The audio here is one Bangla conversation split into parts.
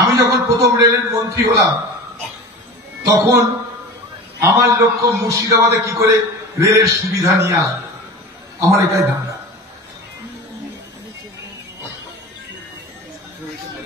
আমি যখন প্রথম রেলের মন্ত্রী হলাম তখন আমার লক্ষ্য মুর্শিদাবাদে কি করে রেলের সুবিধা নিয়ে আসবে, আমার এটাই ধান্দা।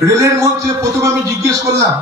রেলের মন্ত্রী প্রথমে আমি জিজ্ঞেস করলাম,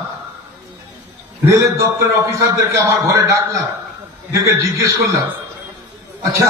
রেলের দপ্তরের অফিসারদেরকে আমার ঘরে ডাকলাম, ডেকে জিজ্ঞেস করলাম, আচ্ছা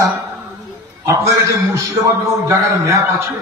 আপনার কাছে মুর্শিদাবাদ নামক জায়গার ম্যাপ আছে?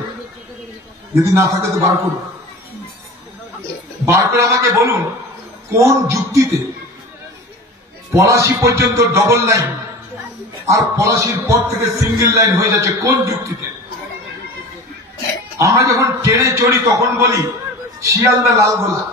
যদি না থাকে তো বার করুন, বার করে আমাকে বলুন কোন যুক্তিতে পলাশী পর্যন্ত ডবল লাইন আর পলাশীর পর থেকে সিঙ্গেল লাইন হয়ে যাচ্ছে, কোন যুক্তিতে? আমরা যখন ট্রেনে চড়ি তখন বলি শিয়ালদা লালগোলা,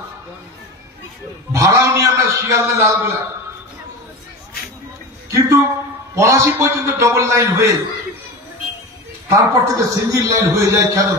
ভাড়াও নিয়ে আমরা শিয়ালদা লালগোলা, কিন্তু পলাশী পর্যন্ত ডবল লাইন হয়ে তারপর থেকে সিঙ্গেল লাইন হয়ে যায় কেন?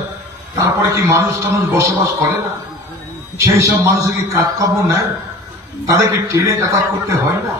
তারপরে কি মানুষ টানুষ বসবাস করে না? সেই সব মানুষের কি কাজকর্ম নাই? তাদেরকে ট্রেনে যাতায়াত করতে হয় না?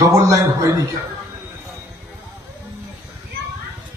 ডবল লাইন হয়নি কেন?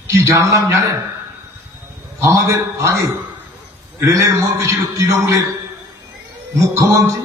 কি জানলাম জানেন? আমাদের আগে রেলের মন্ত্রী ছিল তৃণমূলের মুখ্যমন্ত্রী,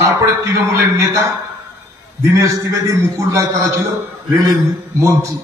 তারপরে তৃণমূলের নেতা দীনেশ ত্রিবেদী, মুকুল রায়, তারা ছিল রেলের মন্ত্রী।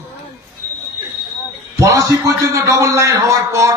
পলাশী পর্যন্ত ডবল লাইন হওয়ার পর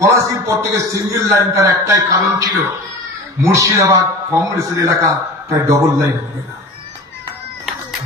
পলাশীর পর থেকে সিঙ্গেল লাইন, তার একটাই কারণ ছিল মুর্শিদাবাদ কংগ্রেসের এলাকা, তাই ডবল লাইন হবে না।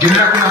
জেনে রাখুন,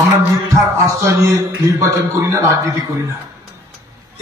আমরা মিথ্যার আশ্রয় নিয়ে নির্বাচন করি না, রাজনীতি করি না।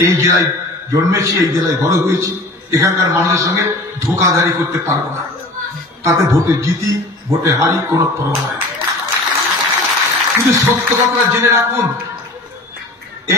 এই জেলায় জন্মেছি, এই জেলায় বড় হয়েছি, এখানকার মানুষের সঙ্গে ধোকাধারি করতে পারবো না। তাতে ভোটে জিতি, ভোটে হারি, কোন প্রভাব নাই। কিন্তু সত্য কথা জেনে রাখুন,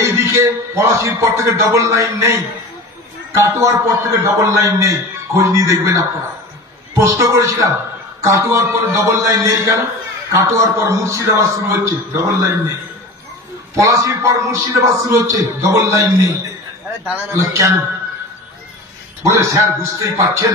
এই দিকে পলাশীর পর থেকে ডবল লাইন নেই, কাটোয়ার পর থেকে ডবল লাইন নেই। খোঁজ নিয়ে দেখবেন আপনারা। প্রশ্ন করেছিলাম কাটোয়ার পরে ডবল লাইন নেই কেন? কাটোয়ার পর মুর্শিদাবাদ শুরু হচ্ছে, ডবল লাইন নেই। পলাশীর পর মুর্শিদাবাদ শুরু হচ্ছে, ডবল লাইন নেই। কেন? বলে স্যার বুঝতেই পারছেন,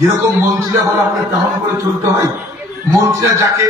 যেরকম মন্ত্রীরা বলে আপনার তেমন করে চলতে হয়। মন্ত্রীরা যাকে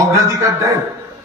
অগ্রাধিকার দেয়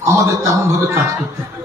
আমাদের তেমন ভাবে কাজ করতে হয়।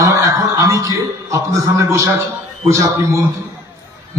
আর এখন আমি কে? আপনাদের সামনে বসে আছি, বলছে আপনি মন্ত্রী।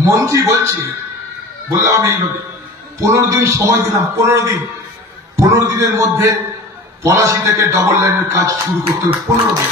মন্ত্রী বলছি, বললাম আমি এইভাবে 15 দিন সময় দিলাম, 15 দিনের মধ্যে পলাশী থেকে ডবল লাইনের কাজ শুরু করতে হবে, 15 দিন।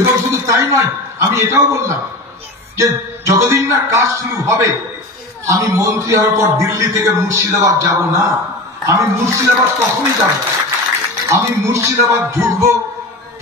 এবং শুধু তাই নয়, আমি এটাও বললাম যে যতদিন না কাজ শুরু হবে, আমি মন্ত্রী হওয়ার পর দিল্লি থেকে মুর্শিদাবাদ যাব না। আমি মুর্শিদাবাদ তখনই যাব, আমি মুর্শিদাবাদ ঢুকবো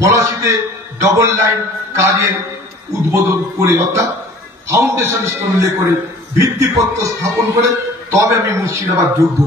পলাশীতে ডবল লাইন কাজের উদ্বোধন করে, অর্থাৎ ফাউন্ডেশন স্টোন করে, ভিত্তিপত্র স্থাপন করে, তবে আমি মুর্শিদাবাদ ঢুকবো।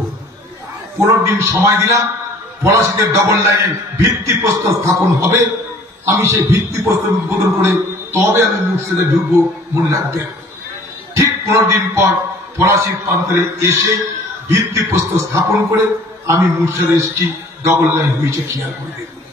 15 দিন সময় দিলাম, পলাশীতে ডবল লাইনের ভিত্তিপ্রস্তর স্থাপন হবে। আমি সেই ভিত্তিপ্রস্তর উদ্বোধন করে তবে আমি মুর্শিদাবাদে ঢুকবো, মনে রাখবেন। ঠিক 15 দিন পর পলাশীর প্রান্তরে এসে ভিত্তিপ্রস্তর স্থাপন করে আমি মুর্শিদাবাদে এসেছি, ডবল লাইন হয়েছে, খেয়াল করে দেখুন।